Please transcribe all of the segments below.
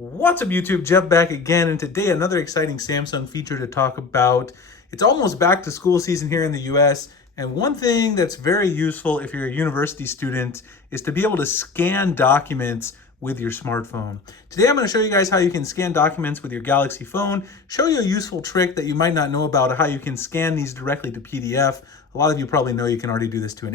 What's up YouTube, Jeff back again, and today another exciting Samsung feature to talk about. It's almost back to school season here in the US, and one thing that's very useful if you're a university student is to be able to scan documents with your smartphone. Today I'm going to show you guys how you can scan documents with your Galaxy phone, show you a useful trick that you might not know about, how you can scan these directly to PDF. A lot of you probably know you can already do this to an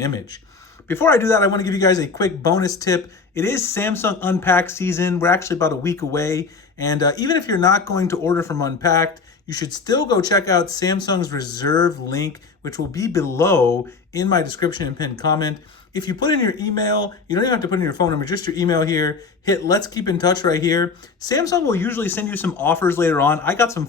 image. Before I do that, I want to give you guys a quick bonus tip. It is Samsung Unpacked season. We're actually about a week away. And even if you're not going to order from Unpacked, you should still go check out Samsung's reserve link, which will be below in my description and pinned comment. If you put in your email, you don't even have to put in your phone number, just your email here, hit Let's Keep in Touch right here. Samsung will usually send you some offers later on. I got some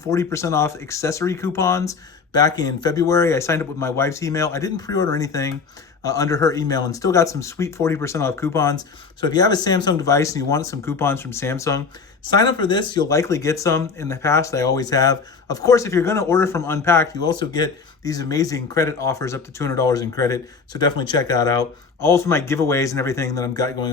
40% off accessory coupons back in February. I signed up with my wife's email. I didn't pre-order anything under her email and still got some sweet 40% off coupons. So if you have a Samsung device and you want some coupons from Samsung, sign up for this. You'll likely get some. In the past, I always have. Of course, if you're going to order from Unpacked, you also get these amazing credit offers up to $200 in credit. So definitely check that out. Also, my giveaways and everything that I've got going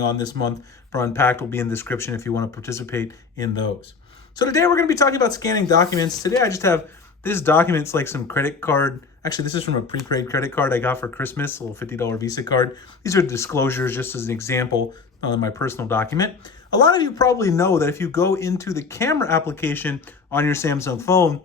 on this month for Unpacked will be in the description if you want to participate in those. So today we're going to be talking about scanning documents. Today I just have this document's like some credit card. Actually, this is from a prepaid credit card I got for Christmas, a little $50 Visa card. These are disclosures just as an example on my personal document. A lot of you probably know that if you go into the camera application on your Samsung phone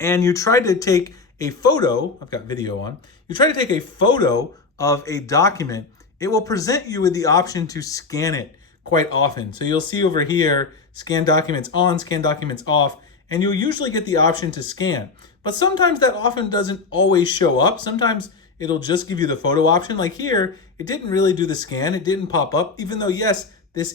and you try to take a photo, I've got video on, you try to take a photo of a document, it will present you with the option to scan it quite often. So you'll see over here, scan documents on, scan documents off, and you'll usually get the option to scan. But sometimes that often doesn't always show up. Sometimes it'll just give you the photo option. Like here, it didn't really do the scan. It didn't pop up, even though, yes, this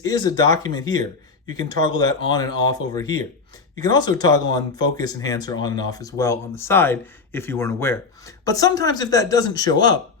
is a document here. You can toggle that on and off over here. You can also toggle on focus enhancer on and off as well on the side if you weren't aware. But sometimes if that doesn't show up,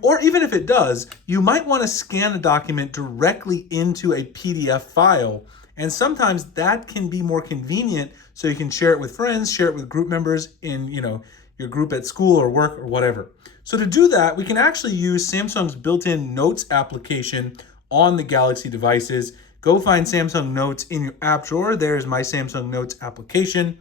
or even if it does, you might want to scan a document directly into a PDF file. And sometimes that can be more convenient so you can share it with friends, share it with group members in your group at school or work or whatever. So to do that, we can actually use Samsung's built-in Notes application on the Galaxy devices. Go find Samsung Notes in your app drawer. There's my Samsung Notes application.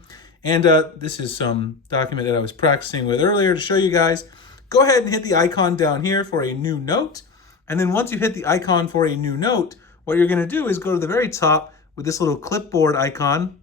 And this is some document that I was practicing with earlier to show you guys. Go ahead and hit the icon down here for a new note. And then once you hit the icon for a new note, what you're going to do is go to the very top with this little clipboard icon,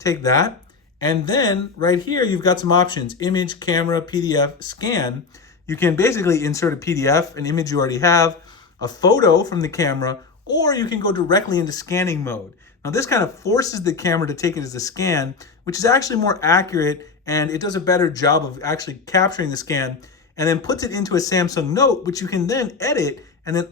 take that, and then right here you've got some options: image, camera, PDF, scan. You can basically insert a PDF, an image you already have, a photo from the camera, or you can go directly into scanning mode. Now this kind of forces the camera to take it as a scan, which is actually more accurate, and it does a better job of actually capturing the scan, and then puts it into a Samsung Note, which you can then edit, and then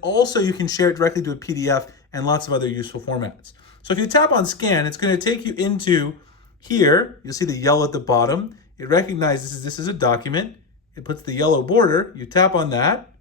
also you can share it directly to a PDF and lots of other useful formats. So if you tap on scan, it's going to take you into here. You'll see the yellow at the bottom. It recognizes this is a document. It puts the yellow border. You tap on that,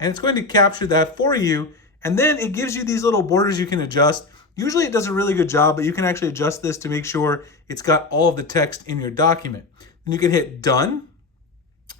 and it's going to capture that for you. And then it gives you these little borders you can adjust. Usually it does a really good job, but you can actually adjust this to make sure it's got all of the text in your document. Then you can hit done.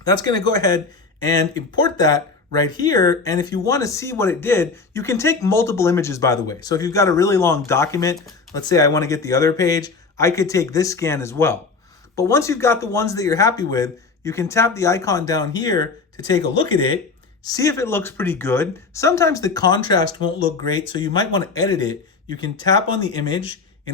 That's going to go ahead and import that right here. And if you want to see what it did, you can take multiple images, by the way. So if you've got a really long document, let's say I want to get the other page, I could take this scan as well. But once you've got the ones that you're happy with, you can tap the icon down here to take a look at it, see if it looks pretty good. Sometimes the contrast won't look great, so you might want to edit it. You can tap on the image in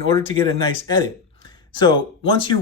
order to get a nice edit. So once you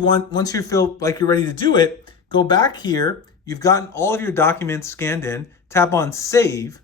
feel like you're ready to do it, go back here. You've gotten all of your documents scanned in, tap on save,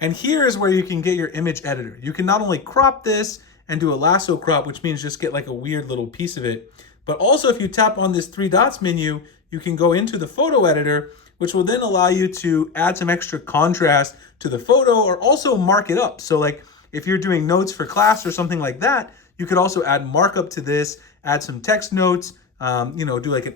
and here is where you can get your image editor. You can not only crop this and do a lasso crop, which means just get like a weird little piece of it, but also if you tap on this three dots menu, you can go into the photo editor, which will then allow you to add some extra contrast to the photo or also mark it up. So like if you're doing notes for class or something like that, you could also add markup to this, add some text notes, do like an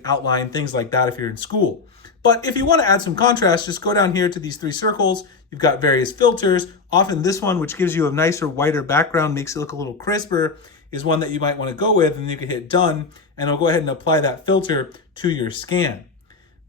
outline, things like that if you're in school. But if you want to add some contrast, just go down here to these three circles. You've got various filters. Often this one, which gives you a nicer, whiter background, makes it look a little crisper, is one that you might want to go with, and you can hit done, and it'll go ahead and apply that filter to your scan.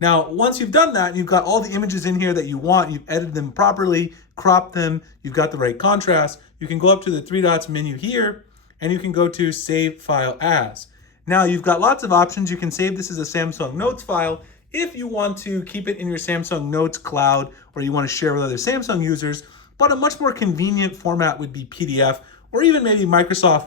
Now, once you've done that, you've got all the images in here that you want, you've edited them properly, cropped them, you've got the right contrast, you can go up to the three dots menu here, and you can go to Save File As. Now you've got lots of options. You can save this as a Samsung Notes file if you want to keep it in your Samsung Notes cloud or you want to share with other Samsung users, but a much more convenient format would be PDF or even maybe Microsoft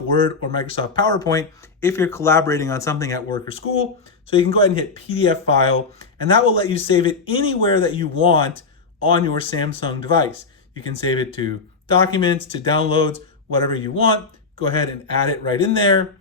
Word or Microsoft PowerPoint if you're collaborating on something at work or school. So you can go ahead and hit PDF file, and that will let you save it anywhere that you want on your Samsung device. You can save it to documents, to downloads, whatever you want. Go ahead and add it right in there,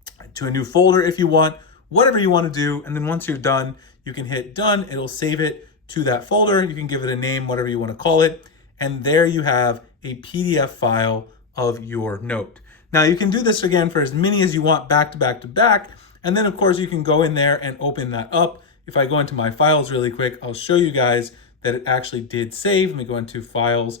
to a new folder if you want, whatever you want to do. And then once you're done, you can hit done. It'll save it to that folder. You can give it a name, whatever you want to call it. And there you have a PDF file of your note. Now you can do this again for as many as you want back to back to back. And then of course you can go in there and open that up. If I go into my files really quick, I'll show you guys that it actually did save. Let me go into files.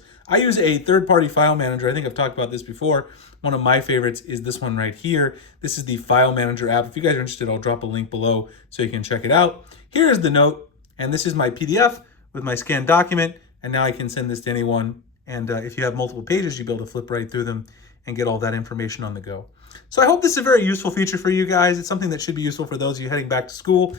I use a third-party file manager. I think I've talked about this before. One of my favorites is this one right here. This is the File Manager app. If you guys are interested, I'll drop a link below so you can check it out. Here's the note, and this is my PDF with my scanned document, and now I can send this to anyone. And if you have multiple pages, you'll be able to flip right through them and get all that information on the go. So I hope this is a very useful feature for you guys. It's something that should be useful for those of you heading back to school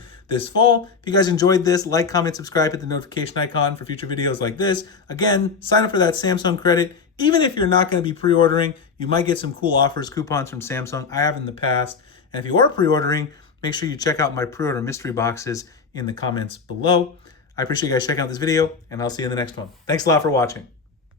this fall. If you guys enjoyed this, like, comment, subscribe, hit the notification icon for future videos like this. Again, sign up for that Samsung credit. Even if you're not going to be pre-ordering, you might get some cool offers, coupons from Samsung. I have in the past. And if you are pre-ordering, make sure you check out my pre-order mystery boxes in the comments below. I appreciate you guys checking out this video, and I'll see you in the next one. Thanks a lot for watching.